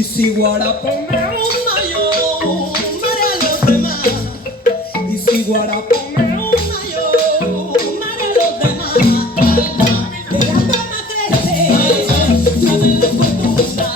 Y si Guarapón me una yo, mare a los demás. Y si Guarapón me una yo, mare a los demás. De la toma crece, la de la fortuna,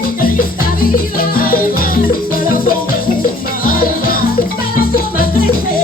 porque en esta vida Guarapón me una. De la toma crece,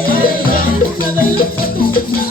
la de la fortuna,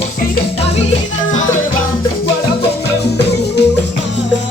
porque en esta vida Guarapón me una.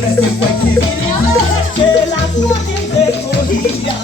Recién fue que vine a ver que la guardia te cogía.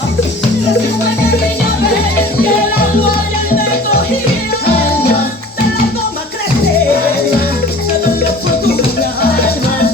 Recién fue que vine a ver que la guardia te cogía. De la toma crece, te doy la fortuna,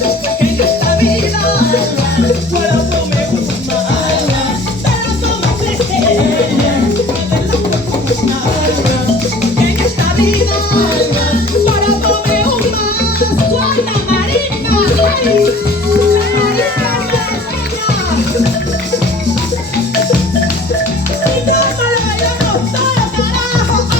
porque en esta vida Guarapón me una. De la toma crece, te doy la fortuna, porque en esta vida Guarapón me una. Suelta Marina, ay.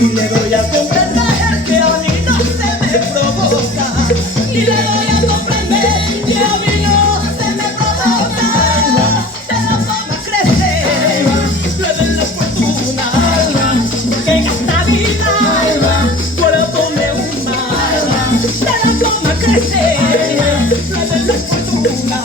Y le doy a comprender que a mí no se me provoca. Y le doy a comprender que a mí no se me provoca. De la fama crece, le doy la fortuna, porque en esta vida Guarapón me una. De la fama crece, le doy la fortuna,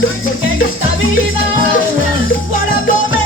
porque en esta vida Guarapón me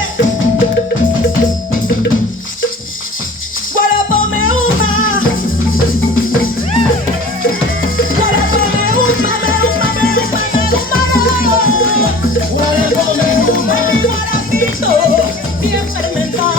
bien fermentado.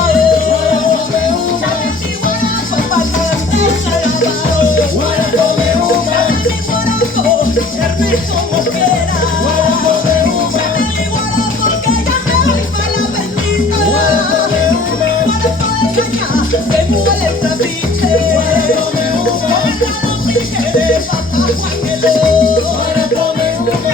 Guarapón me una.